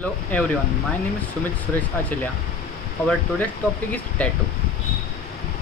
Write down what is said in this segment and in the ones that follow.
Hello everyone, my name is Sumit Suresh Achalya. Our today's topic is tattoo.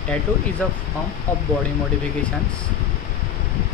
Tattoo is a form of body modifications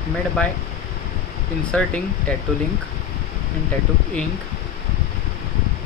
made by inserting tattoo ink in tattoo ink,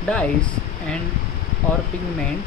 dyes and or pigment,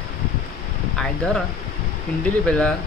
either indelible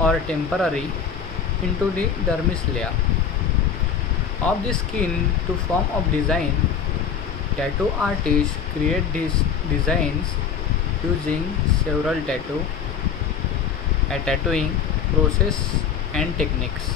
or temporary, into the dermis layer of the skin to form of design. Tattoo artists create these designs using several tattooing process and techniques.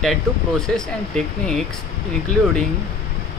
Tattoo process and techniques including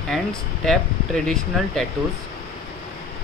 hand step traditional tattoos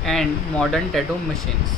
and modern tattoo machines.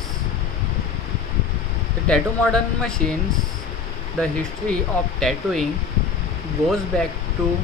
The tattoo modern machines, the history of tattooing goes back to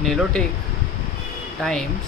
Neolithic times,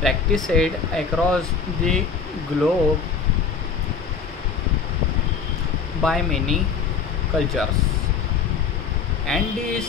practiced across the globe by many cultures, and the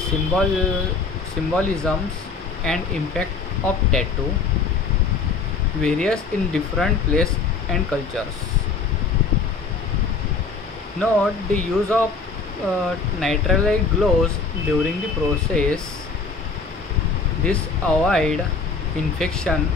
symbolisms and impact of tattoo varies in different places and cultures. Note the use of nitrile gloves during the process. This avoid infection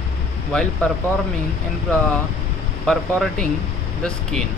while performing and perforating the skin.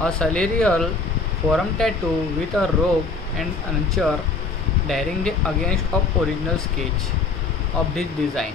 A salarial forearm tattoo with a rope and anchor directly against of original sketch of this design.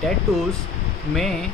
Tattoos may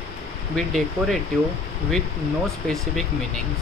be decorative with no specific meanings,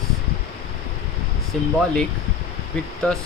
symbolic with a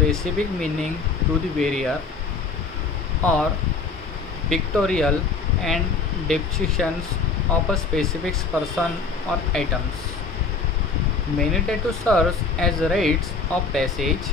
specific meaning to the wearer, or pictorial and depictions of a specific person or items. Many tattoos serve as rites of passage,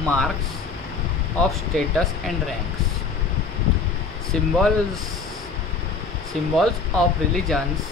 marks of status and ranks, symbols of religions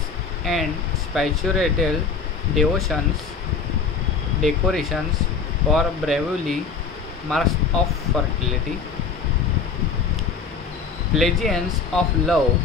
and spiritual devotions, decorations for bravery, marks of fertility, pledges of love,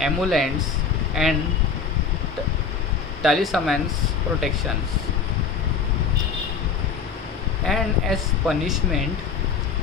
amulets and talismans protections, and as punishment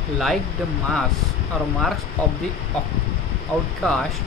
like the mass or marks of the outcast,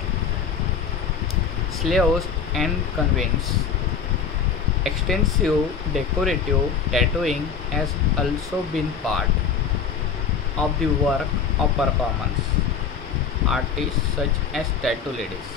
slaves and convicts. Extensive decorative tattooing has also been part of the work of performance artists such as tattoo ladies.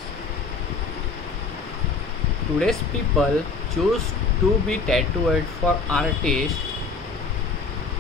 Today's people choose to be tattooed for artists,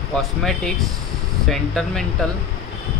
cosmetics, sentimental,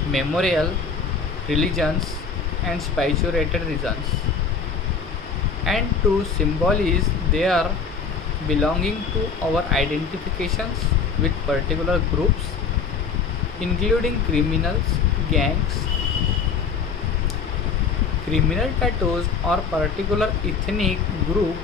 memorial, religions, and spiritual reasons, and to symbolize their belonging to our identifications with particular groups, including criminals, gangs, criminal tattoos, or particular ethnic group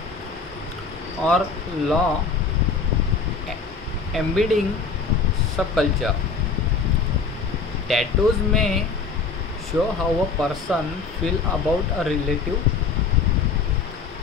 or law embedding subculture. Tattoos may show how a person feels about a relative,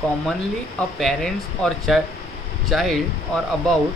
commonly a parent or child, or about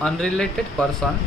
unrelated person.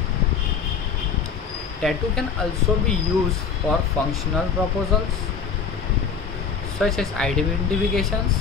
Tattoo can also be used for functional purposes such as identifications,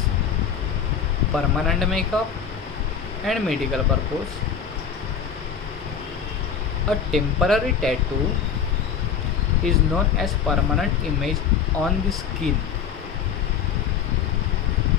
permanent makeup, and medical purpose. A temporary tattoo is known as permanent image on the skin,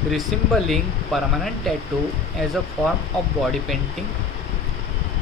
resembling permanent tattoo as a form of body painting.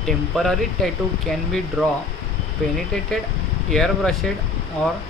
Temporary tattoo can be drawn, penetrated, airbrushed, or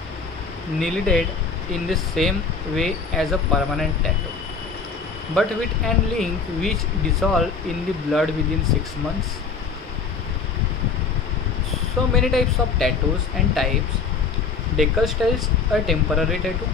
kneaded in the same way as a permanent tattoo, but with an ink which dissolves in the blood within 6 months. So many types of tattoos and types. Decal styles a temporary tattoo,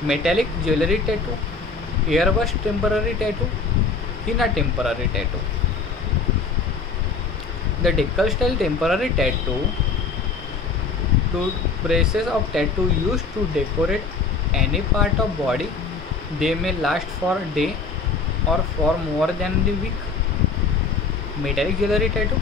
metallic jewelry tattoo, airbrush temporary tattoo, henna temporary tattoo. The decal style temporary tattoo To traces of tattoo used to decorate any part of body. They may last for a day or for more than the week. Metallic jewelry tattoo.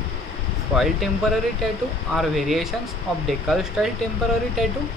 Foil temporary tattoo are variations of decal style temporary tattoo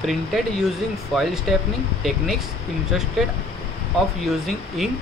printed using foil stapling techniques instead of using ink.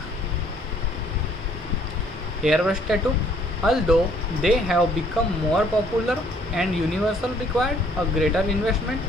Airbrush tattoo. Although they have become more popular and universal, required a greater investment.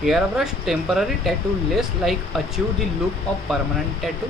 Airbrush temporary tattoo less like achieve the look of permanent tattoo.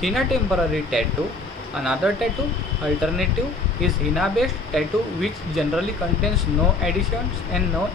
Henna temporary tattoo. Another tattoo alternative is henna based tattoo, which generally contains no additions and no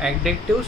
additives.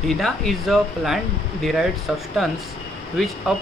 Henna is a plant derived substance which is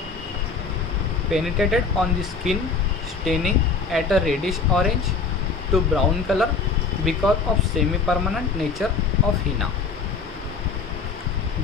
penetrated on the skin, staining at a reddish orange to brown color because of semi-permanent nature of henna.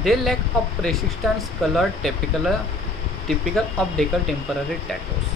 They lack of resistance color typical of decal temporary tattoos.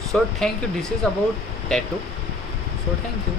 So thank you. This is about tattoo. So thank you.